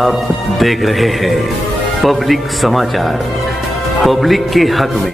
आप देख रहे हैं पब्लिक समाचार, पब्लिक के हक में।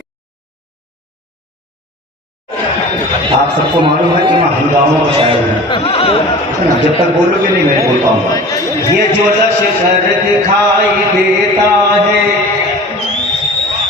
आप सबको मालूम है कि मैं हंगामा का शायर हूँ, जब तक बोलोगे नहीं मैं बोल पाऊंगा। ये जो लश्कर दिखाई देता है,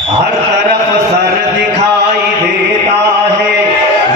हर तरफ सर दिखाई देता है।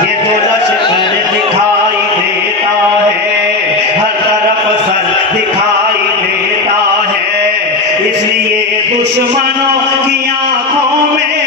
ये जो लश्कर दिखाई देता है, हर तरफ सर दिखाई देता है। इसलिए दुश्मनों की आंखों में,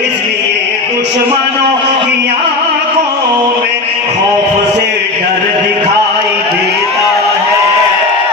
इसलिए दुश्मनों की आंखों में खौफ से डर दिखाई देता है,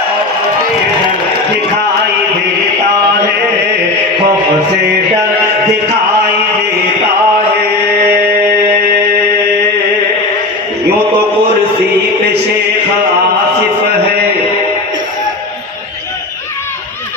खौफ से डर दिखाई देता है, खौफ से डर दिखाई देता है। यूं तो कुर्सी पे शेख आसिफ है,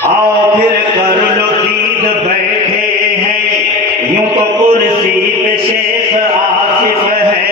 आओ फिर कर लो दीद बैठे हैं। यूं तो कुर्सी पे शेख आसिफ है,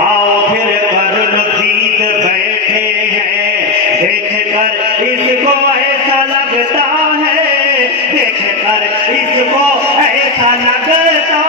आओ फिर कर लो दीद बैठे हैं। देख कर इसको ऐसा लगता है, देख कर इसको ऐसा लगता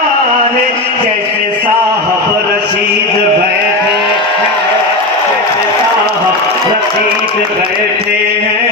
है जैसे साहब रशीद बैठे हैं, जैसे साहब रशीद बैठे हैं,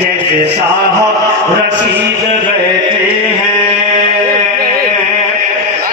जैसे साहब रशीद बैठे हैं।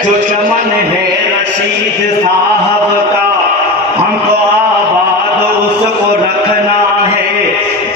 जो चमन है रशीद साहब का, हमको आबाद उसको रखना है।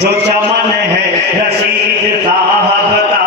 जो चमन है रशीद साहब का,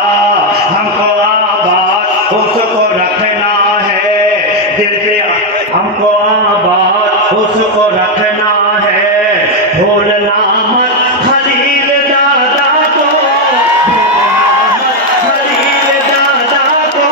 हमको आबाद उसको रखना है। दिल से हमको आबाद उसको रखना है। भूलना मत खलील दादा को, खलील दादा को,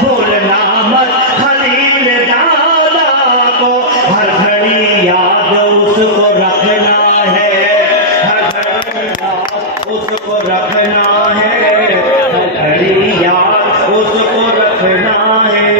भूलना मत खलील दादा को। हर घड़ी याद उसको रखना है, हर घड़ी याद उसको रखना है, हर घड़ी याद उसको रखना है।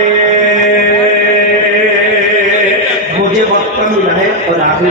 मुझे वक्त मिला है और आखिरी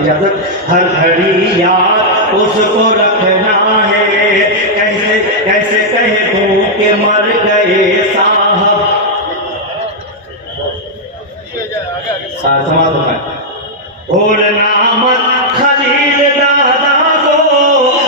इजाजत। हर घड़ी याद उसको रखना है। कैसे कैसे कह दूं कि मर गए साहब, भूलना मत खलील दादा को,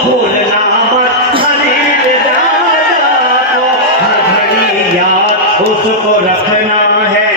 भूलना मत खलील दादा को। हर घड़ी याद उसको रखना है,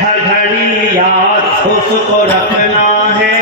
हर घड़ी याद उसको रखना है,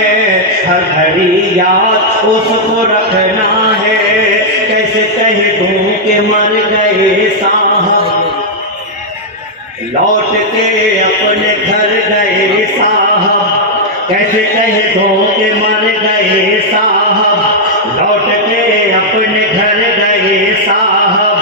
हर घड़ी याद उसको रखना है। कैसे कह दूं कि मर गए साहब, लौट के अपने घर गए साहब। कैसे कह दूं कि मर गए साहब, लौट के अपने घर गए साहब।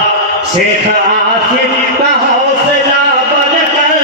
शेख आसिफ का हौसला बनकर,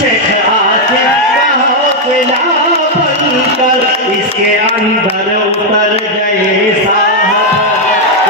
शेख आसिफ का हौसला बनकर इसके अंदर उतर गए साहब,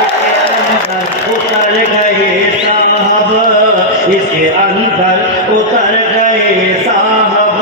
इसके अंदर उतर गए साहब, इसके अंदर उतर गए साहब।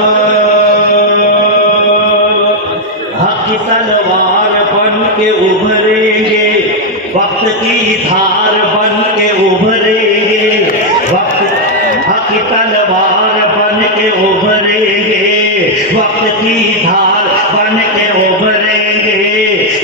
हक की तलवार बन के उभरेंगे, वक्त की धार बन के उभरेंगे, वक्त हक की तलवार बन के उभरेंगे, वक्त की धार बन के उभरेंगे।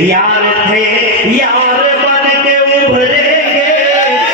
यार थे यार बन के उभरेंगे,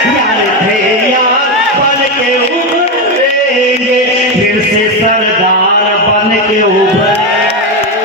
यार थे यार बन के उभरेंगे। फिर से सरदार बन के उभरेंगे,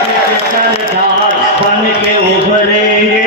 फिर से सरदार बन के उभरेंगे,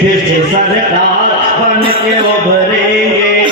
फिर से सरदार बन के उभरेंगे।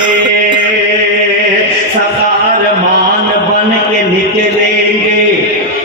सकार मान बन के निकलेंगे,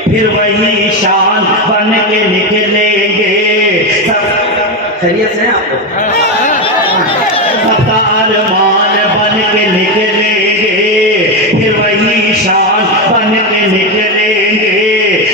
फिर वही शान बन के निकलेंगे। खैरियत से आपको सकार मान बन के निकलेंगे, फिर वही शान बन के निकलेंगे।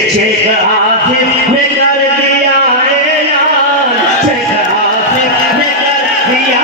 शेख आसिफ ने कर दिया ऐलान, शेख आसिफ ने कर दिया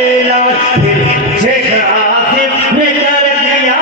ऐलान, फिर शेख आसिफ ने कर दिया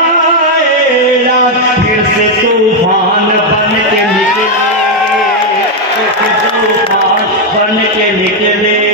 ऐलान। फिर से तूफान बन के निकलेंगे, फिर से तूफान बन के निकलेंगे।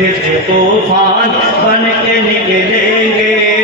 से तूफान बन के निकलेंगे।